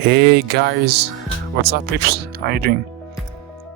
Hey guys, what's up peeps? How you doing?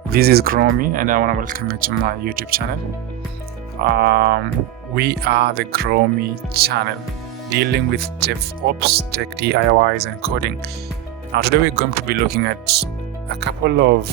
This is Growmi and I want to welcome you to my YouTube channel. We are the Growmi channel dealing with DevOps, TechDIYS and coding. Now today we're going to be looking at a couple of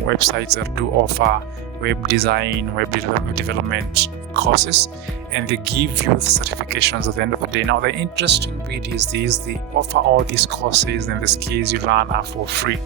websites that do offer web design, web development courses, and they give you the certifications at the end of the day. Now the interesting bit is this: they offer all these courses and the skills you learn are for free.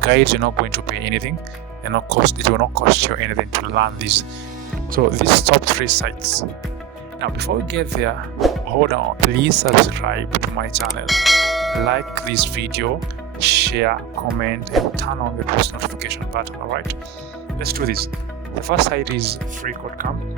Guys, you're not going to pay anything, and it will not cost you anything to learn this. So these top 3 sites. Now before we get there, hold on, please subscribe to my channel, like this video, share, comment, and turn on the post notification button. Alright, let's do this. The first site is free.com.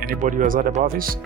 Anybody who has heard about this?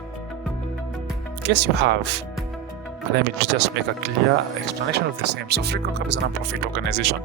Guess you have. But let me just make a clear explanation of the same. So free.com is a non-profit organization.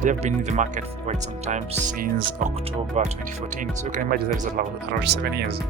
They have been in the market for quite some time, since October 2014. So you can imagine that is around 7 years.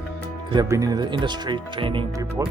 They have been in the industry training people.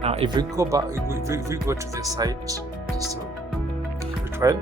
Now, if we go back, if we go to the site, just to well,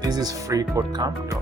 this is free.com.org.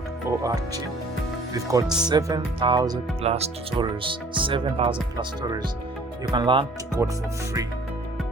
We've got 7,000 plus tutorials. 7,000 plus tutorials. You can learn to code for free.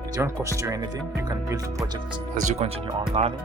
It don't cost you anything. You can build projects as you continue on learning.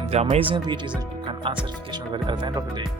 And the amazing bit is that you can earn certifications at the end of the day.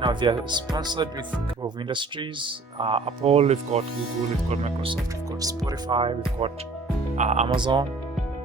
Now they are sponsored with a couple of industries. Apple, we've got Google, we've got Microsoft, we've got Spotify, we've got Amazon.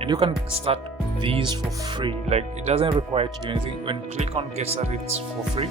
And you can start these for free. Like, it doesn't require you to do anything. When you click on get started, it's for free.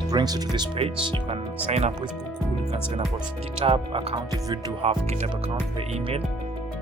It brings you to this page. You can sign up with Google, you can sign up with GitHub account if you do have GitHub account, the email.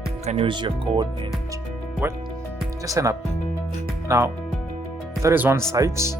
You can use your code and just sign up. Now, that is one site.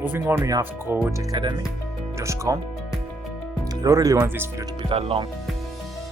Moving on, we have codeacademy.com. I don't really want this video to be that long.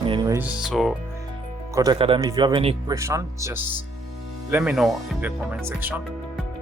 Anyways, so Code Academy, if you have any question, just let me know in the comment section.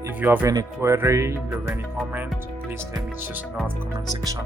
If you have any query, if you have any comment, please let me just know in the comment section.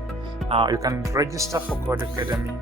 You can register for Code Academy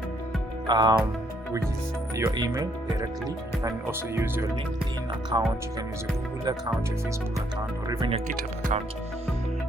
with your email directly. You can also use your LinkedIn account, you can use your Google account, your Facebook account, or even your GitHub account.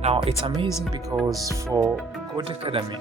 Now it's amazing because for Code Academy,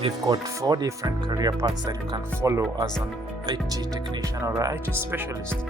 they've got 4 different career paths that you can follow as an IT technician or an IT specialist.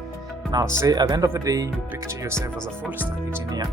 Now, say at the end of the day, you picture yourself as a full stack engineer.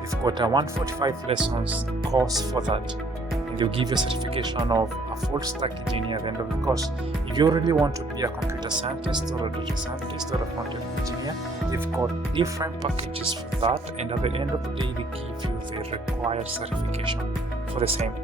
You've got a 145 lessons course for that, and they'll give you a certification of a full stack engineer at the end of the course. If you really want to be a computer scientist or a data scientist or a content engineer, they've got different packages for that, and at the end of the day, they give you the required certification for the same.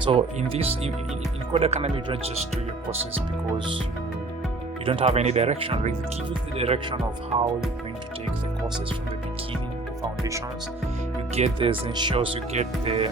So in Code Academy, you don't just do your courses because you don't have any direction. They give you the direction of how you're going to take the courses from the beginning, the foundations. You get the essentials, you get the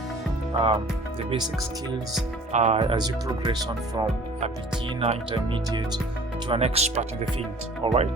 basic skills as you progress on from a beginner, intermediate to an expert in the field. Alright.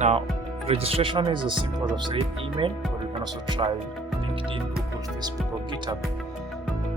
Now, registration is as simple as I've said, email, or you can also try LinkedIn, Google, Facebook, or GitHub.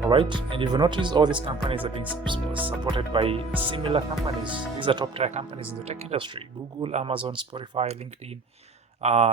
Alright, and if you notice, all these companies are being supported by similar companies. These are top tier companies in the tech industry: Google, Amazon, Spotify, LinkedIn.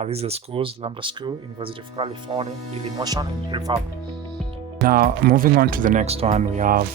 These are schools: Lambda School, University of California, Dailymotion, and Reverb. Now, moving on to the next one, we have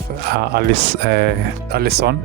Allison.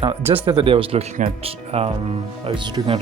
Now, just the other day, I was looking at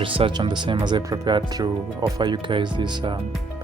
research on the same as I prepared to offer you guys this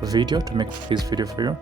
video, to make this video for you.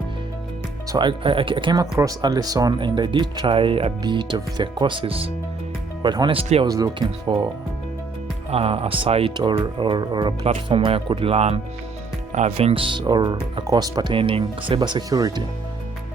So I came across Allison and I did try a bit of their courses, but honestly I was looking for a site or a platform where I could learn things, or a course pertaining cybersecurity.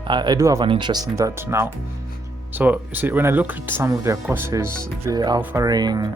I do have an interest in that now. So you see, when I look at some of their courses, they're offering,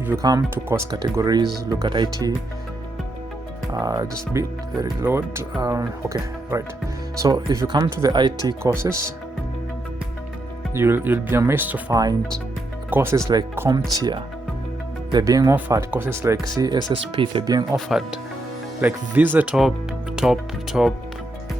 if you come to course categories, look at IT. Just be very load. Okay, right. So if you come to the IT courses, you'll be amazed to find courses like CompTIA. They're being offered. Courses like CSSP, they're being offered. Like, these are top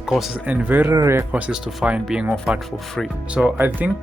courses, and very rare courses to find being offered for free. So I think,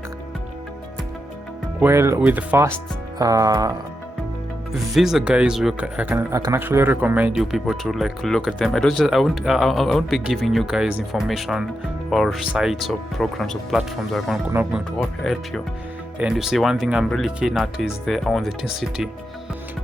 well, with the first these are guys I can actually recommend you people to like look at them. I won't be giving you guys information or sites or programs or platforms that are not going to help you. And you see, one thing I'm really keen at is the authenticity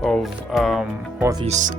of all these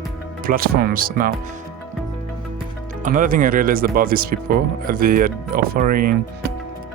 platforms. Now, another thing I realized about these people, they are offering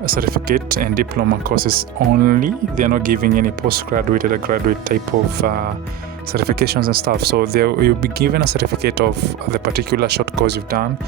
a certificate and diploma courses only. They're not giving any postgraduate or graduate type of certifications and stuff. So you'll be given a certificate of the particular short course you've done,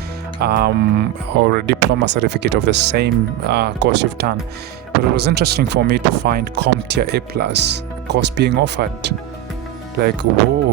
or a diploma certificate of the same course you've done. But it was interesting for me to find CompTIA A+ course being offered. Like, whoa,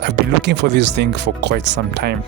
I've been looking for this thing for quite some time.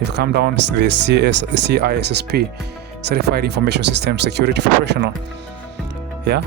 If you come down to the CISSP, Certified Information System Security Professional, yeah.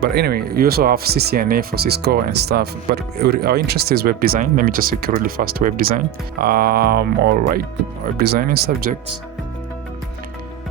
But anyway, you also have CCNA for Cisco and stuff. But our interest is web design. Let me just check really fast. Web design. All right, web designing subjects.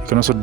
You can also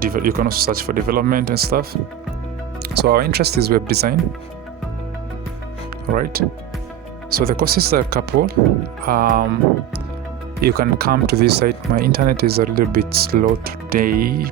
you can also search for development and stuff. So our interest is web design. All right. So the courses are a couple. You can come to this site. My internet is a little bit slow today.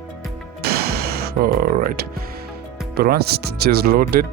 All right. But once it's just loaded,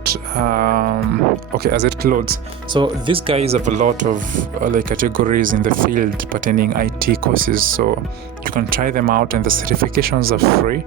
okay, as it loads, so these guys have a lot of like categories in the field pertaining IT courses, so you can try them out, and the certifications are free.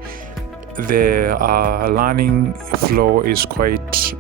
The learning flow is quite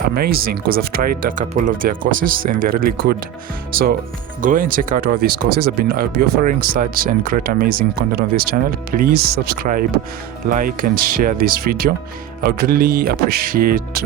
amazing, because I've tried a couple of their courses and they're really good. So go and check out all these courses. I'll be offering such and great amazing content on this channel. Please subscribe, like and share this video. I would really appreciate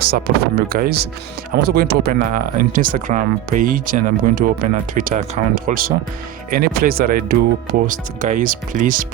support from you guys. I'm also going to open an Instagram page, and I'm going to open a Twitter account also. Any place that I do post, guys, please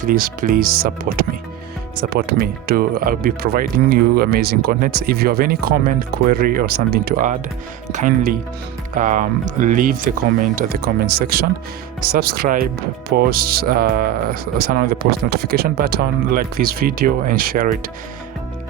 support me. I'll be providing you amazing content. If you have any comment, query or something to add, kindly leave the comment at the comment section. Subscribe, post, turn on the post notification button, like this video and share it.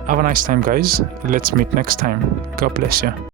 Have a nice time, guys. Let's meet next time. God bless you.